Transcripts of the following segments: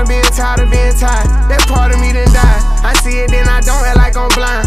of being tired of being tired. That part of me done died. I see it, then I don't act like I'm blind.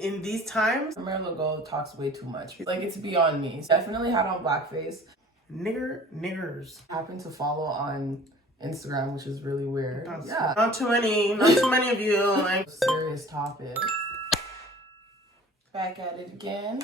In these times, Montreal talks way too much. Like, it's beyond me. Definitely had on blackface. niggers. Happened to follow on Instagram, which is really weird. Yeah. Not too many of you. Like, serious topics. Back at it again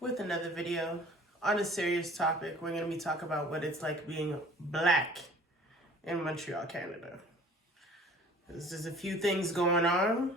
with another video on a serious topic. We're going to be talking about what it's like being black in Montreal, Canada. There's a few things going on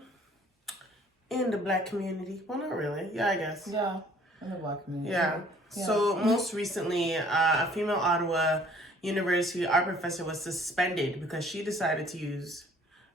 in the black community. Well, not really. Yeah, I guess. Yeah, in the black community. Yeah. So most recently, a female Ottawa University art professor was suspended because she decided to use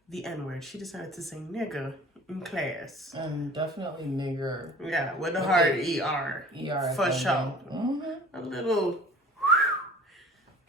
the N-word. She decided to say nigga in class. And definitely nigger. Yeah, with a hard ER. ER. For sure. Mm-hmm. A little.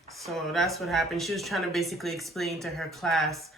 So that's what happened. She was trying to basically explain to her class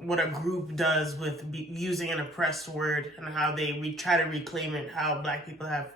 what a group does with using an oppressed word and how they try to reclaim it, how black people have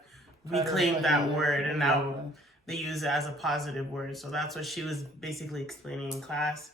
reclaimed that word and now they use it as a positive word. So that's what she was basically explaining in class.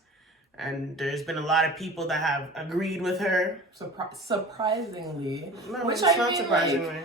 And there's been a lot of people that have agreed with her. Surprisingly. No, which it's I not mean, surprisingly. like,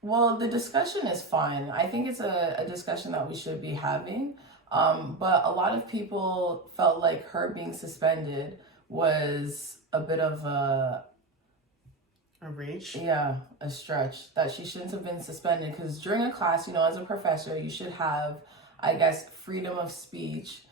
well, the discussion is fine. I think it's a discussion that we should be having. But a lot of people felt like her being suspended was a bit of a reach? Yeah, a stretch. That she shouldn't have been suspended because during a class, you know, as a professor, you should have, I guess, freedom of speech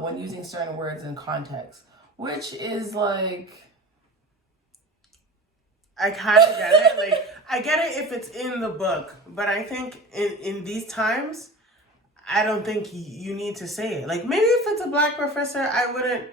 when using certain words in context, which is like... I kind of get it. Like, I get it if it's in the book, but I think in these times, I don't think you need to say it. Like, maybe if it's a black professor, I wouldn't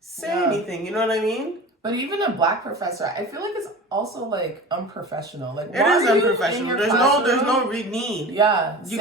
say anything. You know what I mean? But even a black professor, I feel like it's also like unprofessional. Like, it is unprofessional. There's no need. Yeah, you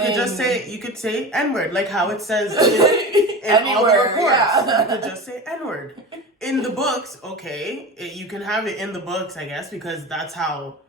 could say N-word, like how it says in all the reports. Yeah. You could just say N-word in the books. Okay, you can have it in the books, I guess, because that's how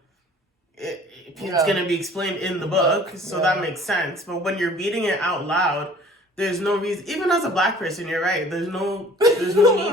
it's gonna be explained in the book. So that makes sense. But when you're reading it out loud, there's no reason. Even as a black person, you're right. There's no need to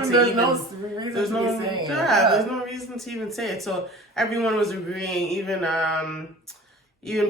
there's no reason to even say it. So everyone was agreeing. Even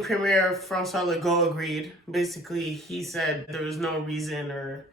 Premier Francois Legault agreed. Basically, he said there was no reason,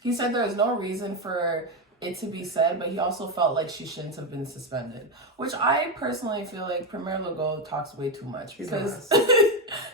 he said there was no reason for it to be said, but he also felt like she shouldn't have been suspended, which I personally feel like Premier Legault talks way too much because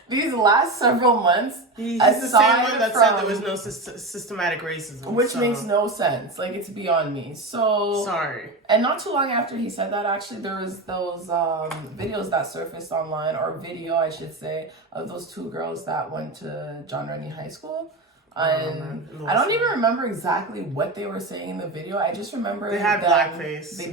these last several months, he's the same one that said there was no systematic racism, which makes no sense. Like, it's beyond me. So sorry. And not too long after he said that, actually, there was those videos that surfaced online, or video, I should say, of those two girls that went to John Rennie High School. And I don't even remember exactly what they were saying in the video. I just remember they had blackface. They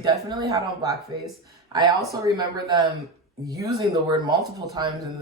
definitely had on blackface. I also remember them using the word multiple times in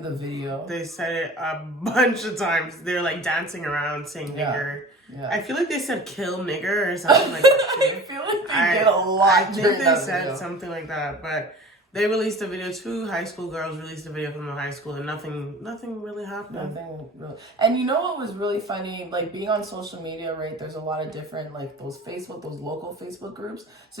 the video. They said it a bunch of times. They're like dancing around saying nigger. Yeah. I feel like they said kill nigger or something like that. I feel like they did a lot. I think they said something like that, but they released a video. 2 high school girls released a video from the high school, and nothing really happened. Nothing really. And you know what was really funny? Like, being on social media, right? There's a lot of different, like, those local Facebook groups. So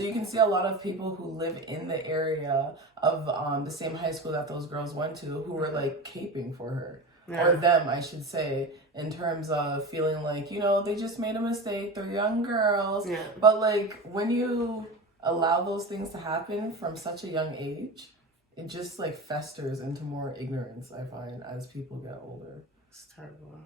you can see a lot of people who live in the area of the same high school that those girls went to, who were like caping for her, or them, I should say, in terms of feeling like, you know, they just made a mistake. They're young girls. Yeah. But like, when you allow those things to happen from such a young age, it just like festers into more ignorance, I find, as people get older. It's terrible.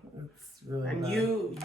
It's really and bad.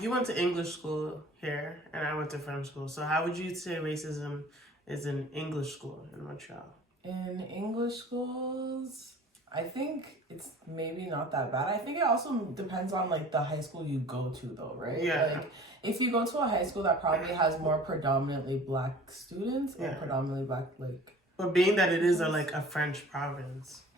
You went to English school here, and I went to French school. So how would you say racism is in English school in Montreal? In English schools, I think it's maybe not that bad. I think it also depends on like the high school you go to, though, right? Yeah. Like, if you go to a high school that probably has more predominantly black students, or predominantly black, like... But being that it is a French province.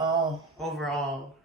Oh. Overall.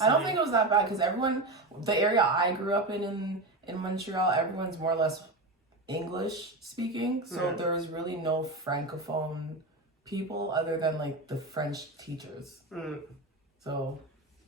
I don't think it was that bad, because the area I grew up in Montreal, everyone's more or less English speaking. So there was really no Francophone people other than like the French teachers. So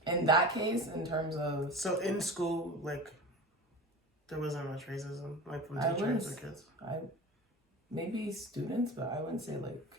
in that case, in terms of... So in school, like... There wasn't much racism, like from teachers or kids. Maybe students, but I wouldn't say like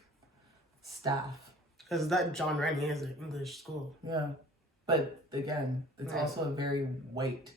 staff. Because that John Rennie is an English school. Yeah. But again, it's also a very white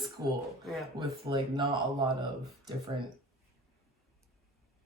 school. Yeah. With like not a lot of different,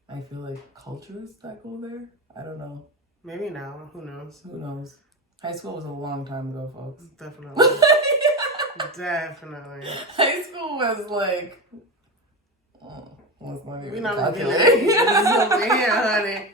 I feel like, cultures that go there. I don't know. Maybe now. Who knows? Who knows? High school was a long time ago, folks. Definitely. Definitely. High school was like... We're not calculating. Yeah, honey.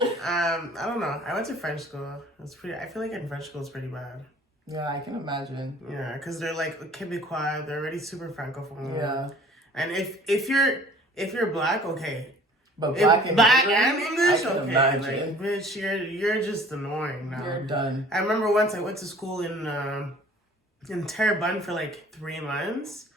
I don't know. I went to French school. It's pretty. I feel like in French school it's pretty bad. Yeah, I can imagine. Yeah, because they're like Québécois. They're already super francophone. Yeah. And if you're black, okay. But black and English, okay. Imagine. Like, bitch, you're just annoying now. You're done. I remember once I went to school in Terrebonne for like 3 months,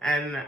and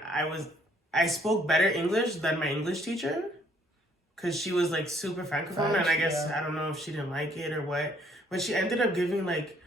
I spoke better English than my English teacher, because she was like super francophone, French, and I guess I don't know if she didn't like it or what, but she ended up giving like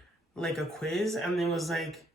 a quiz, and it was like,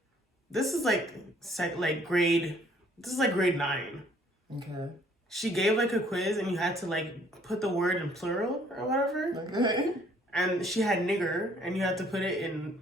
this is like grade 9. Okay. She gave like a quiz, and you had to like put the word in plural or whatever. Okay. And she had nigger, and you had to put it in.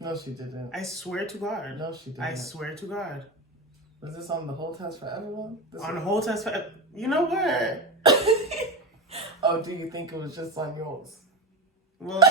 No, she didn't. I swear to God. No, she didn't. I swear to God. Was this on the whole test for everyone? On the whole test for... You know what? Oh, do you think it was just on yours? Well,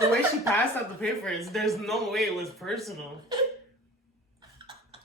the way she passed out the papers, there's no way it was personal.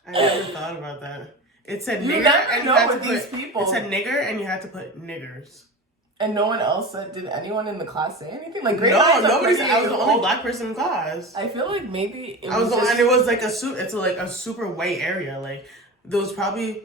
I never thought about that. It said you nigger, never and know you had with to these put... people. It said nigger, and you had to put niggers. And no one else said... Did anyone in the class say anything? Like, grade no, 9's nobody said... pretty I was the only black person in class. I feel like maybe it I was just... and it was like it's like a super white area. Like, there was probably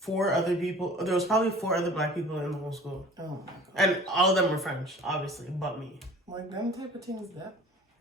4 other people. There was probably 4 other black people in the whole school. Oh my God. And all of them were French, obviously, but me. Like, them type of things that...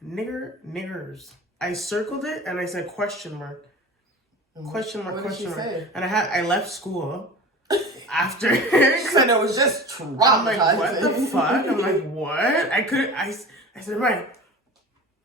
Niggers. I circled it and I said question mark. Question mark, what question did she mark. say? And I left school after. She said it was just traumatizing. I'm like, what the fuck? I'm like, what? I said,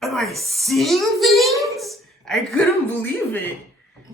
am I seeing things? I couldn't believe it.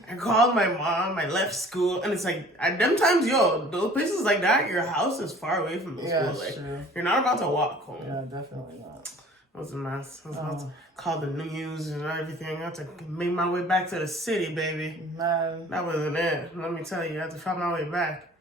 I called my mom, I left school, and it's like, at them times, those places like that, your house is far away from the school. Like, true. You're not about to walk home. Yeah, definitely not. It was a mess. I was about to call the news and everything. I had to make my way back to the city, baby. Man. That wasn't it. Let me tell you, I had to find my way back.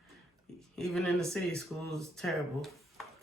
Even in the city, schools terrible.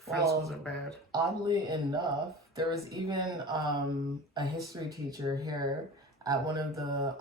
French schools are bad. Oddly enough, there was even a history teacher here at one of the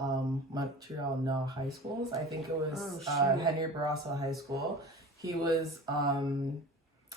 Montreal Canada high schools. I think it was Henry Bourassa High School. He was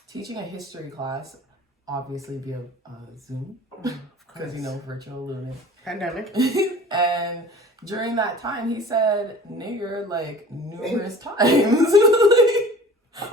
teaching a history class, obviously via Zoom, because, virtual lunatic. Pandemic. And during that time, he said nigger like numerous times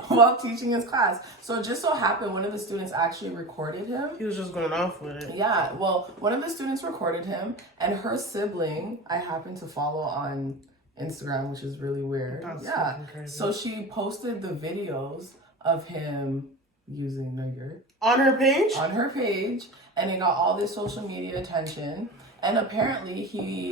while teaching his class. So it just so happened one of the students actually recorded him. He was just going off with it. Yeah, well, one of the students recorded him, and her sibling, I happen to follow on Instagram, which is really weird. That's yeah, crazy. So she posted the videos of him using nigger on her page, and it got all this social media attention. And apparently he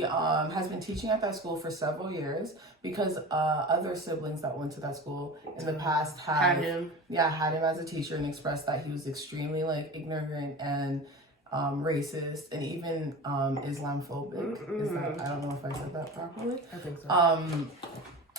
has been teaching at that school for several years, because other siblings that went to that school in the past had him as a teacher, and expressed that he was extremely ignorant and racist and even Islamophobic. Is that, I don't know if I said that properly. I think so.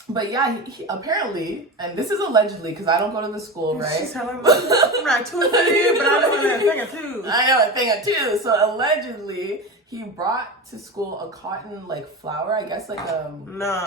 But yeah, he apparently, and this is allegedly, because I don't go to the school, right? She's telling me, I'm not too affiliated, but I know a thing or two. I know a thing or two. So allegedly, he brought to school a cotton flower, I guess No.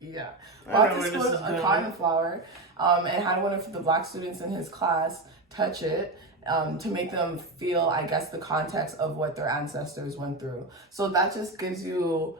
Yeah. Brought to school a cotton flower, and had one of the black students in his class touch it, to make them feel, I guess, the context of what their ancestors went through. So that just gives you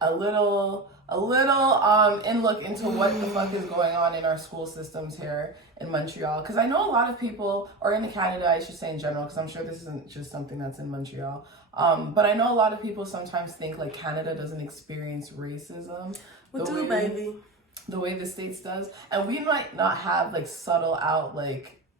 a little in-look into what the fuck is going on in our school systems here in Montreal. Because I know a lot of people, or in Canada, I should say in general, because I'm sure this isn't just something that's in Montreal. But I know a lot of people sometimes think Canada doesn't experience racism the way the States does. And we might not have subtle out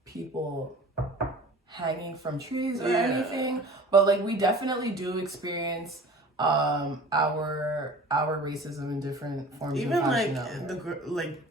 people hanging from trees or anything, but we definitely do experience our racism in different forms. Even like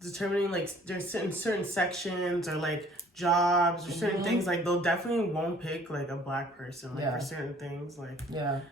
determining like there's certain sections or like jobs or certain things, like they'll definitely won't pick like a black person like for certain things, like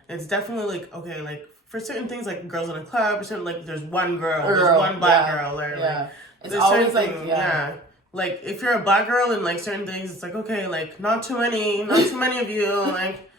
it's definitely like okay, like for certain things like girls in a club or something, like there's one girl, there's one black girl, or like it's always like like if you're a black girl in like certain things, it's like okay, like not too many of you, like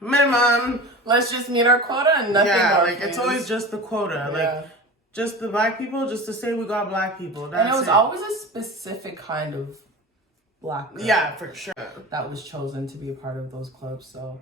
minimum, let's just meet our quota and nothing more, like it's always just the quota, like just the black people, just to say we got black people. That's and it was always a specific kind of black girl. Yeah, for sure. That was chosen to be a part of those clubs. So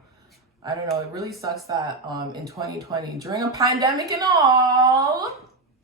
I don't know. It really sucks that in 2020, during a pandemic and all,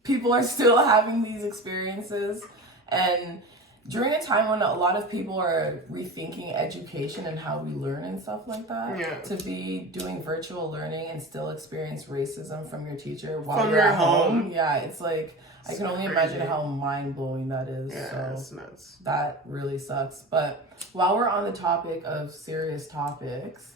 people are still having these experiences. And during a time when a lot of people are rethinking education and how we learn and stuff like that, to be doing virtual learning and still experience racism from your teacher while you're at home. Yeah, it's like, I can only imagine how mind-blowing that is. Yeah, so it's nuts. That really sucks. But while we're on the topic of serious topics,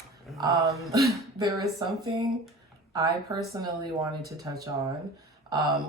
there is something I personally wanted to touch on,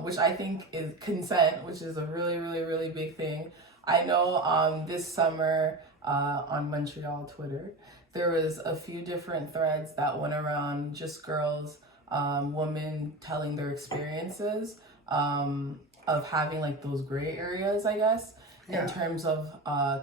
which I think is consent, which is a really, really, really big thing. I know this summer on Montreal Twitter, there was a few different threads that went around, just girls, women telling their experiences of having like those gray areas, I guess, in terms of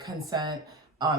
consent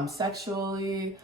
sexually,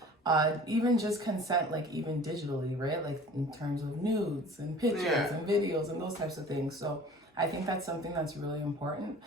even just consent, like even digitally, right? Like in terms of nudes and pictures and videos and those types of things. So I think that's something that's really important.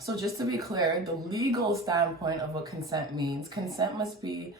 So just to be clear, the legal standpoint of what consent means, consent must be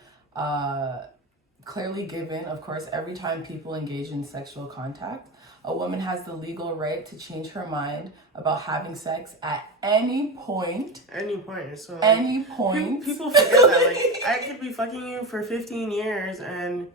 clearly given, of course, every time people engage in sexual contact. A woman has the legal right to change her mind about having sex at any point. Any point. So like, any point. People forget that. Like, I could be fucking you for 15 years, and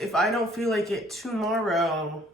if I don't feel like it tomorrow,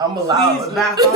I'm allowed. Please back off.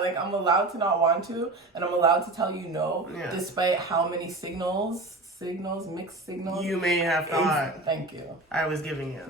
Like I'm allowed to not want to, and I'm allowed to tell you no, despite how many mixed signals you may have thought. Thank you. I was giving you.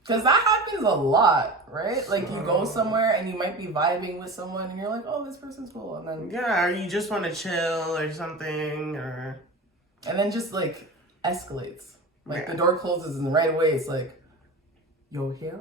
Because that happens a lot, right? Like you go somewhere and you might be vibing with someone, and you're like, "Oh, this person's cool," and then or you just want to chill or something, and then just like escalates. Like the door closes and right away it's like, "Yo, here."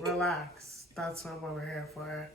Relax. That's not what we're here for.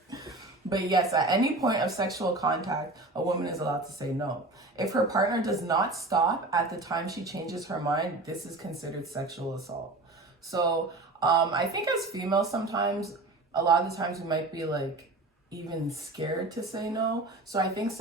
But yes, at any point of sexual contact, a woman is allowed to say no. If her partner does not stop at the time she changes her mind, this is considered sexual assault. So I think as females, sometimes, a lot of the times we might be like even scared to say no. So I think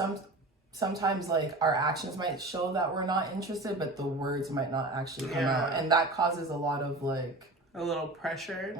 sometimes like our actions might show that we're not interested, but the words might not actually come out. And that causes a lot of like... a little pressure.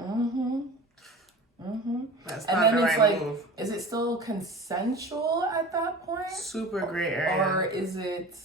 That's and not then the it's right like, move. Is it still consensual at that point? Super gray area. Or is it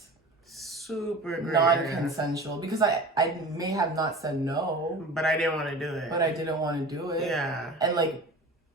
super gray non-consensual? Area? Because I may have not said no, but I didn't want to do it. But I didn't want to do it. Yeah. And like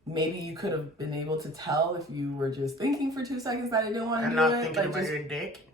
maybe you could have been able to tell if you were just thinking for 2 seconds that I didn't want to do it. And not thinking about your dick.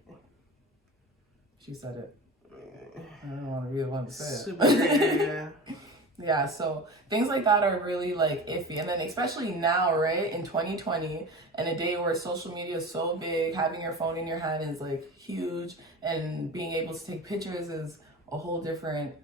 She said it. I don't want to be the one to say it. Super gray area. Yeah, so things like that are really like iffy. And then especially now, right, in 2020, in a day where social media is so big, having your phone in your hand is like huge, and being able to take pictures is a whole different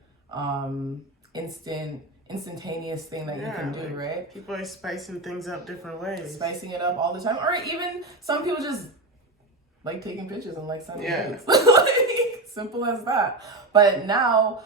instantaneous thing that you can do, right? People are spicing things up different ways. Spicing it up all the time. Or even some people just like taking pictures and like sending pics. Like, simple as that. But now,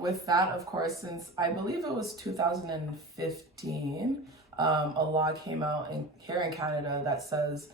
with that, of course, since I believe it was 2015, a law came out here in Canada that says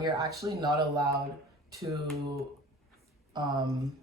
you're actually not allowed to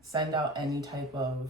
send out any type of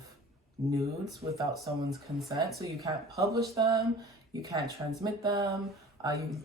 nudes without someone's consent. So you can't publish them, you can't transmit them, you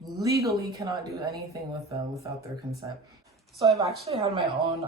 legally cannot do anything with them without their consent. So I've actually had my own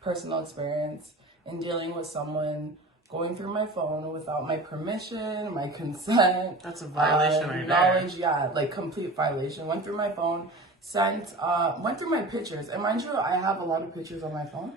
personal experience in dealing with someone going through my phone without my permission, my consent. That's a violation right knowledge, there. Like complete violation. Went through my phone, went through my pictures. And mind you, I have a lot of pictures on my phone.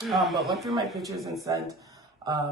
But went through my pictures and sent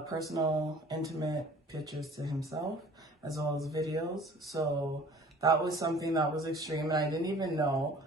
personal, intimate pictures to himself as well as videos. So that was something that was extreme, and I didn't even know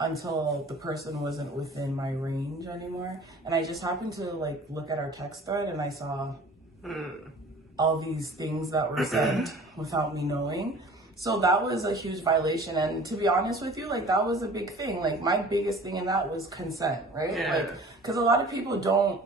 until the person wasn't within my range anymore. And I just happened to like look at our text thread, and I saw all these things that were sent without me knowing. So that was a huge violation. And to be honest with you, like that was a big thing. Like my biggest thing in that was consent, right? Yeah. Like, because a lot of people don't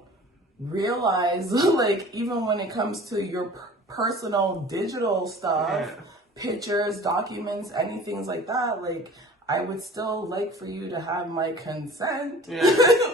realize, like, even when it comes to your personal digital stuff, pictures, documents, anything like that, like, I would still like for you to have my consent.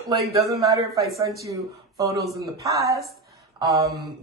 Like, doesn't matter if I sent you photos in the past,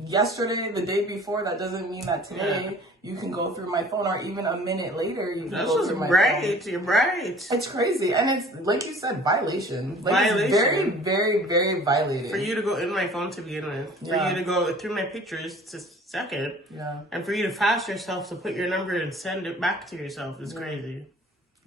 yesterday, the day before, that doesn't mean that today you can go through my phone, or even a minute later you can go through my phone. You're right. It's crazy. And it's, like you said, violation. Like, it's very, very, very violating. For you to go in my phone to begin with. For you to go through my pictures to second. Yeah. And for you to fast yourself to put your number and send it back to yourself is crazy.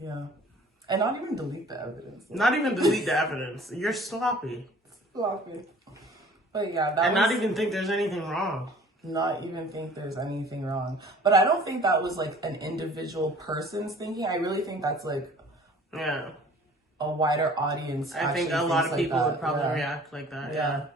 Yeah. And not even delete the evidence. Not even delete the evidence. You're sloppy. Sloppy. But yeah, that and not even think there's anything wrong. Not even think there's anything wrong. But I don't think that was like an individual person's thinking. I really think that's like a wider audience. I think a lot of people would probably react like that. Yeah.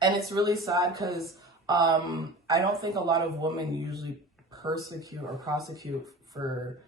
And it's really sad because I don't think a lot of women usually persecute or prosecute for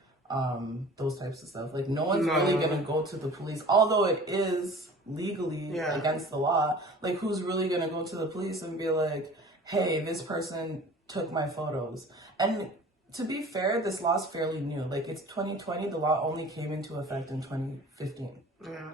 those types of stuff. Like, no one's really gonna go to the police, although it is legally against the law. Like, who's really gonna go to the police and be like, hey, this person took my photos? And to be fair, this law's fairly new. Like, it's 2020. The law only came into effect in 2015.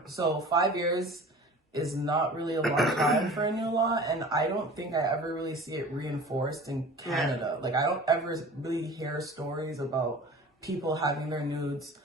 So 5 years is not really a long time for a new law, and I don't think I ever really see it reinforced in Canada. Like, I don't ever really hear stories about people having their nudes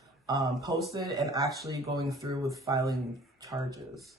posted and actually going through with filing charges.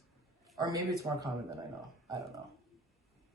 Or maybe it's more common than I know. I don't know.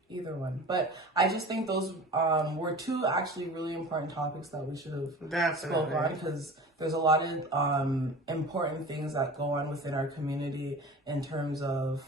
Either one. But I just think those were two actually really important topics that we should have spoke on, because there's a lot of important things that go on within our community in terms of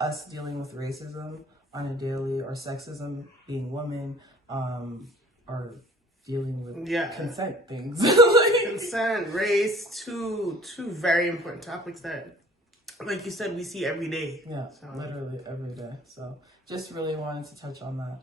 us dealing with racism on a daily, or sexism, being women, or dealing with consent things. Consent, race, two very important topics that, like you said, we see every day. Yeah, so literally every day. So just really wanted to touch on that.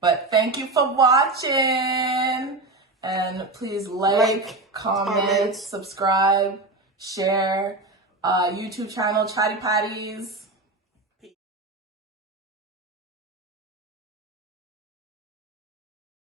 But thank you for watching. And please like, comment, subscribe, share. YouTube channel, ChattyPatties.